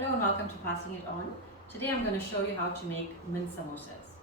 Hello and welcome to Passing It On. Today I'm going to show you how to make mince samosas.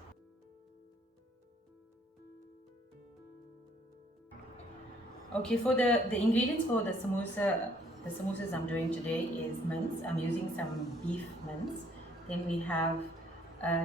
Okay, for the ingredients for the samosas I'm doing today is mince. I'm using some beef mince. Then we have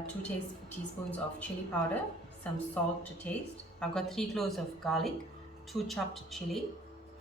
2 teaspoons of chili powder, some salt to taste. I've got 3 cloves of garlic, 2 chopped chili,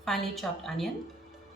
finely chopped onion,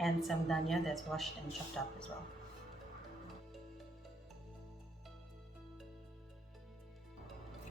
and some dhania that's washed and chopped up as well.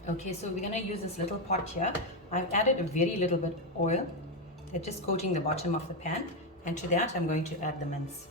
Okay, so we're going to use this little pot here. I've added a very little bit of oil. They're just coating the bottom of the pan, and to that I'm going to add the mince.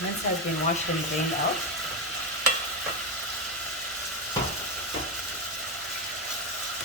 Mince has been washed and drained out.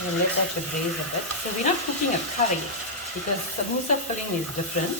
And let that braise a bit. So we're not cooking a curry because samosa filling is different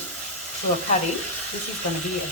to a curry. This is going to be a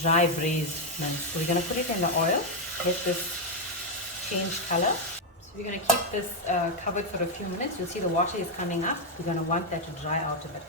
dry braised mince. So we're going to put it in the oil, let this change color. So we're going to keep this covered for a few minutes. You'll see the water is coming up. We're going to want that to dry out a bit.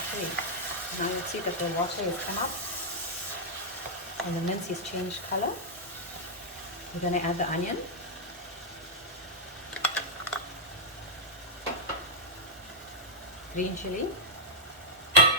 Okay, now you'll see that the water has come up and the mince is changed color. We're going to add the onion. Green chili.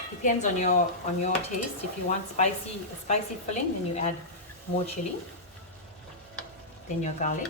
Depends on your taste. If you want spicy filling, then you add more chili. Then your garlic.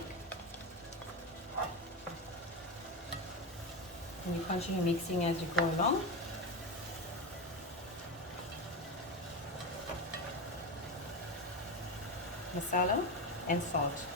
And you continue mixing as you go along. Masala and salt.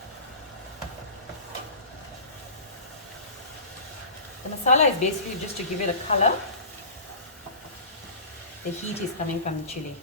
The masala is basically just to give it a color. The heat is coming from the chili.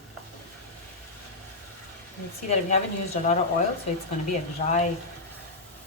You see that we haven't used a lot of oil, so it's going to be a dry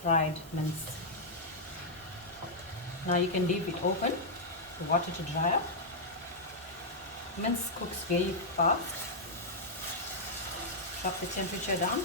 fried mince. Now you can leave it open, the water to dry up. Mince cooks very fast. Drop the temperature down.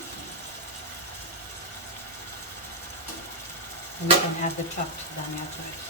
And you can add the chopped dhania to it.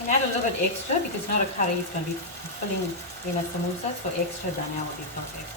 You can add a little bit extra because it's not a curry, it's going to be filling in a samosa, so extra dhania will be perfect.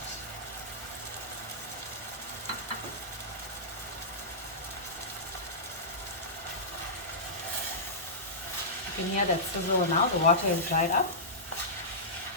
You can hear that sizzle now, the water is dried up,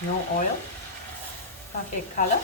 no oil, perfect color.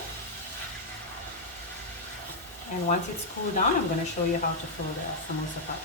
And once it's cooled down, I'm going to show you how to fill the samosa pot.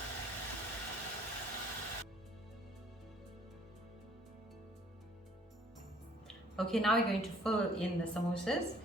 Okay, now we're going to fill in the samosas.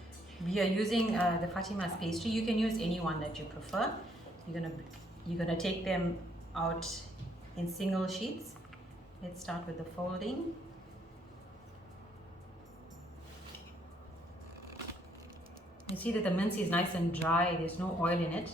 We are using the Samoosa Pastry. You can use any one that you prefer. You're gonna take them out in single sheets. Let's start with the folding. You see that the mince is nice and dry. There's no oil in it.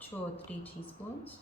2 or 3 teaspoons.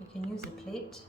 You can use a plate.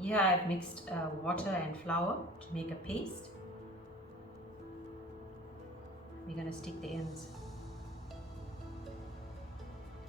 Here I've mixed water and flour to make a paste. We're going to stick the ends.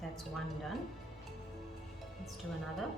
That's one done. Let's do another.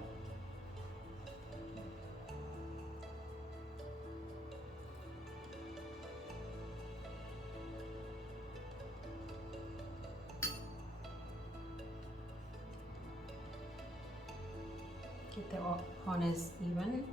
Get the corners even.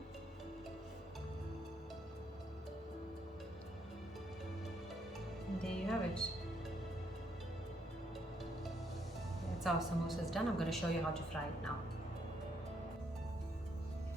And there you have it. That's our samosas done. I'm going to show you how to fry it now.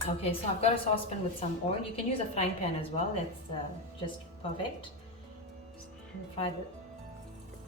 Okay, so I've got a saucepan with some oil. You can use a frying pan as well. That's just perfect. Fry the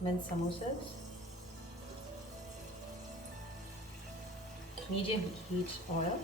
mince samosas. Medium heat oil.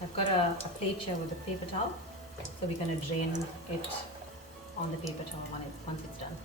I've got a plate here with a paper towel, so we're going to drain it on the paper towel once it's done.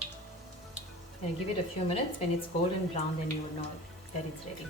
I'm going to give it a few minutes. When it's golden brown, then you will know that it's ready.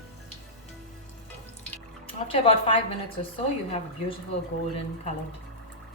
After about 5 minutes or so, you have a beautiful golden colored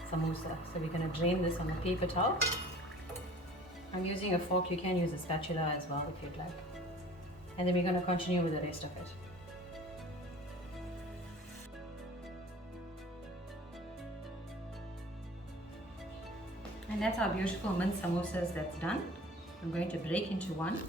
samosa. So we're going to drain this on a paper towel. I'm using a fork. You can use a spatula as well if you'd like. And then we're going to continue with the rest of it. And that's our beautiful mince samosas that's done. I'm going to break into one.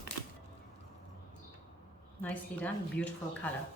Nicely done, beautiful color.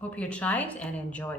Hope you try it and enjoy.